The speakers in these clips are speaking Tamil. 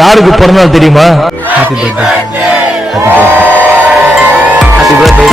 யாருக்கு பிறந்தாலும் தெரியுமா? Happy birthday. Happy birthday.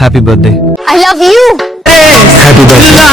Happy birthday. I love you. Happy birthday.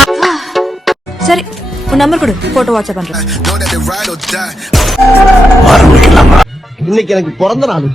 சரி உன் நம்பர் கொடு, போட்டோ வாட்ஸ்அப் பண்றேன். ஆரம்பிக்கலாமா? இன்னைக்கு எனக்கு பிறந்த நாள்.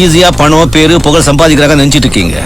ஈஸியா பணம் பேரு புகழ் சம்பாதிக்கிறாங்க நினைச்சிட்டு இருக்கீங்க.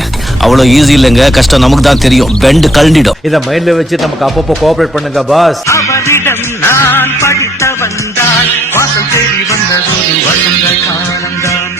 அவ்வளவு ஈஸி இல்லைங்க, கஷ்டம் நமக்கு தான் தெரியும். பெண்ட் கழண்டிடும். இத மைண்ட்ல வச்சு நமக்கு அப்பப்போ கோஆபரேட் பண்ணுங்க பாஸ். அவரிடம் நான் படித்த வந்தால் வாசல் தேடி வந்தது வசந்த காலம்தான்.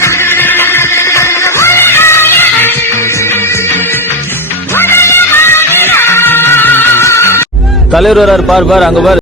தலைவர் வரார், பார் பார் அங்க பார்.